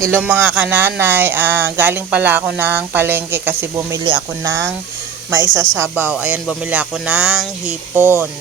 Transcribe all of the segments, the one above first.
Hello mga kananay, galing pala ako ng palengke kasi bumili ako ng maisasabaw. Ayan, bumili ako ng hipon.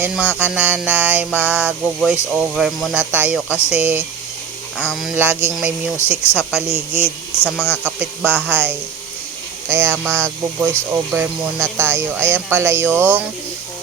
Ayan mga kananay, mag-voice over muna tayo kasi laging may music sa paligid sa mga kapitbahay. Kaya mag-voice over muna tayo. Ayan pala yung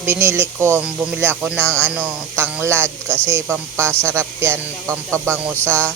binili ko. Bumili ako ng tanglad kasi pampasarap yan, pampabango sa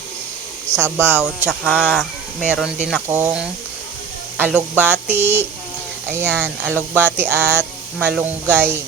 sabaw. Tsaka meron din akong alugbati. Ayan, alugbati at malunggay.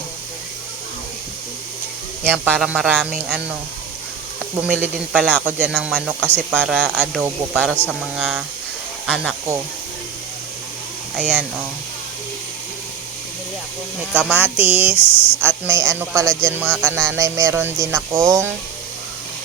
Yan, para maraming At bumili din pala ako dyan ng manok kasi para adobo para sa mga anak ko. Ayan, oh. May kamatis at may pala dyan mga kananay. Meron din akong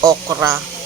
okra.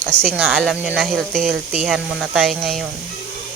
Kasi nga alam nyo na healthy-healthyhan muna tayo ngayon.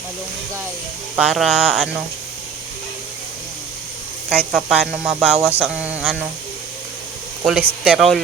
Malunggay. Para kahit papaano mabawas ang kolesterol.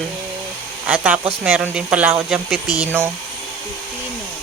At tapos meron din pala ako dyan pipino.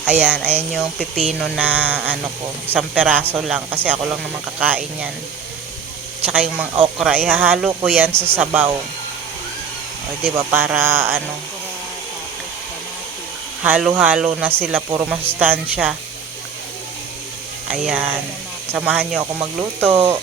Ayan yung pipino na ko, isang peraso lang kasi ako lang naman kakain yan. Tsaka yung mga okra, ihahalo ko yan sa sabaw. O diba, para halo-halo na sila, puro masustansya. Ayan, samahan nyo ako magluto.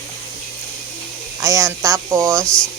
Ayan, tapos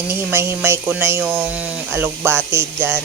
inihimay-himay ko na yung alugbati dyan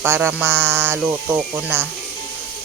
para maluto ko na.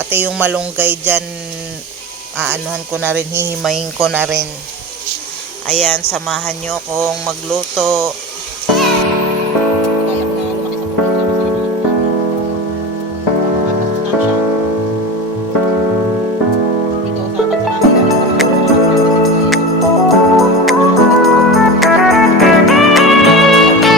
Pati yung malunggay dyan, aanuhan ko na rin, hihimayin ko na rin. Ayan, samahan nyo akong magluto.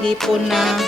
Hipon na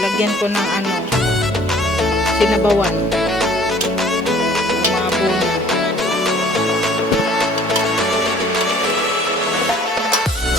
lagyan ko ng sinabawan, mga buna.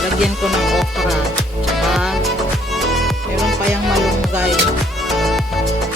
Lagyan ko ng okra, tsaka meron pa yung malunggay.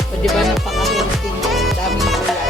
O diba, napaka-healthy, daming kulay.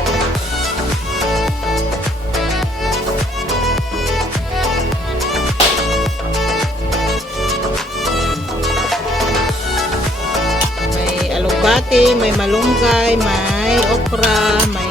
Bati, may malunggay, may okra, may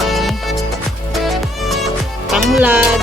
tanglad.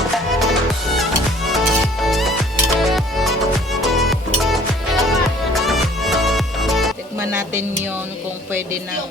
Tikman natin yon kung pwede na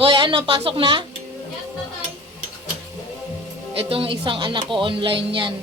Hoy, pasok na? Itong isang anak ko online yan.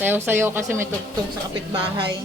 Sayo-sayo kasi may tugtog sa kapitbahay.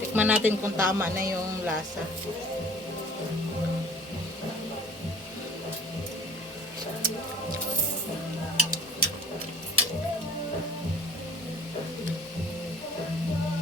Tikman natin kung tama na yung lasa.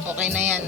Okay na yan.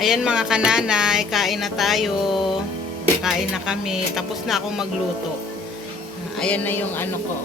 Ayan mga kananay, kain na tayo. Kain na kami. Tapos na akong magluto. Ayan na yung ko.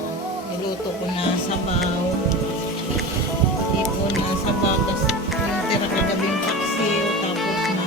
Niluto ko na sabaw. Hipon na sabaw. Tapos yung tira kagabing paksiw. Tapos na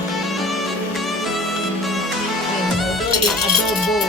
yung adobo.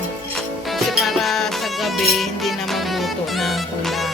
Kasi para sa gabi, hindi na magluto ng ulam.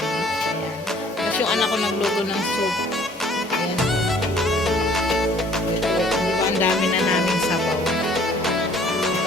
Ayan. Tapos yung anak ko nagluto ng soup. Ayan. Diba, ang dami na namin sabaw.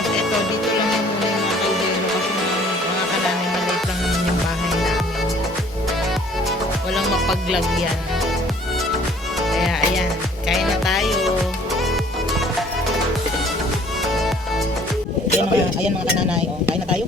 Kasi ito, dito lang yung muna yung mga kaldero. Kasi mga kananay, maliit lang naman yung bahay namin. Walang mapaglagyan. Kaya, ayan. Kain na tayo. Ayan mga kananay. Kain na tayo.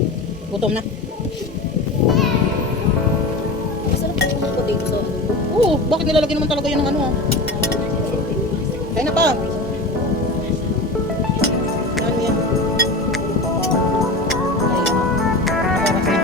Gutom na. Masarap po mga dito sa Oo, bakit nilalagyan naman talaga yan ng Kain na pa. Ano yan? Oras na.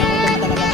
Nakagutom na talaga.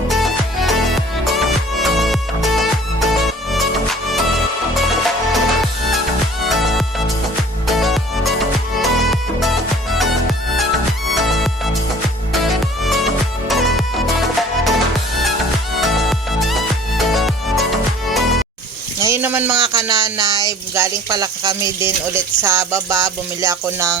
naman mga kananay, galing pala kami din ulit sa baba. Bumili ako ng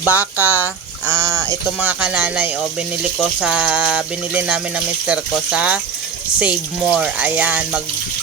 baka. Ito mga kananay, binili namin ng mister ko sa Save More. Ayan,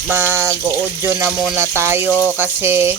mag-audio na muna tayo kasi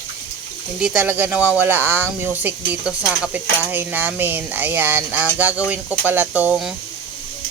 hindi talaga nawawala ang music dito sa kapitbahay namin. Ayan, gagawin ko pala tong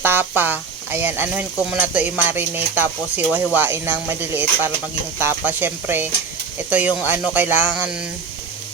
tapa. Ayan, anuhin ko muna to i-marinate tapos hiwa-hiwain ng maliliit para maging tapa. Syempre, ito yung kailangan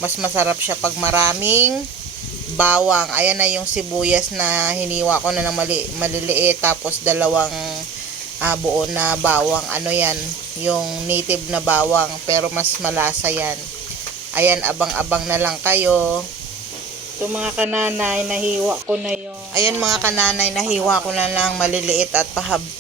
mas masarap siya pag maraming bawang. Ayan na yung sibuyas na hiniwa ko na ng maliliit tapos dalawang buo na bawang. Ano yan? Yung native na bawang pero mas malasa yan. Ayan, abang-abang na lang kayo. Ito mga kananay, nahiwa ko na yung... Ayan mga kananay, nahiwa ko na lang maliliit at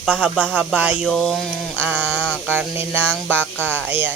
pahaba-haba yung karne ng baka. Ayan.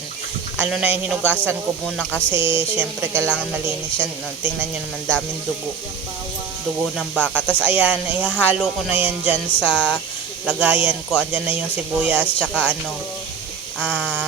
Ano na yun, hinugasan ko muna kasi syempre kailangan malinis yan. Tingnan nyo naman, daming dugo ng baka. Tapos ayan, ihahalo ko na yan dyan sa lagayan ko. Andyan na yung sibuyas, tsaka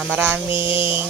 maraming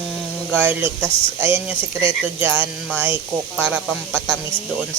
garlic. Tas ayan yung sikreto dyan, may cook para pampatamis doon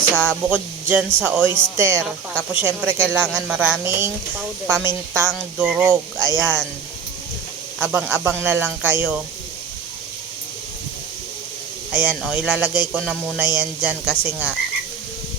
sa bukod dyan sa oyster. Tapos syempre kailangan maraming pamintang durog. Ayan, abang-abang na lang kayo. Ayan, ilalagay ko na muna yan dyan kasi nga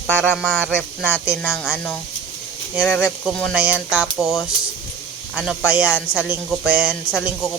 para ma-rep natin ng nire-rep ko muna yan. Tapos pa yan, sa linggo ko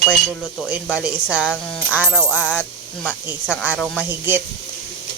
pa yan lulutuin. Bali isang araw mahigit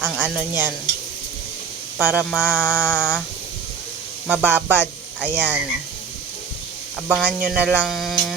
ang niyan para mababad. Ayan, abangan nyo na lang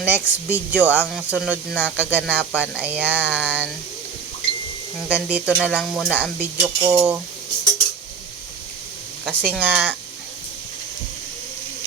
next video ang sunod na kaganapan. Ayan, hanggang dito na lang muna ang video ko kasi nga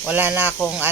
wala na akong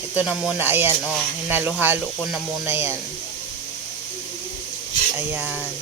ito na muna. Ayan, hinalo-halo ko na muna yan. Ayan.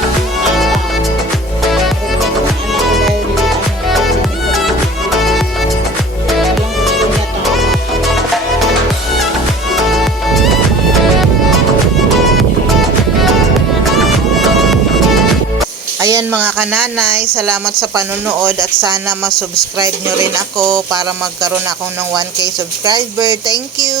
Ayan mga kananay, salamat sa panonood at sana ma-subscribe nyo rin ako para magkaroon ako ng 1K subscriber. Thank you!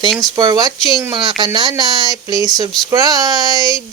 Thanks for watching mga kananay. Please subscribe!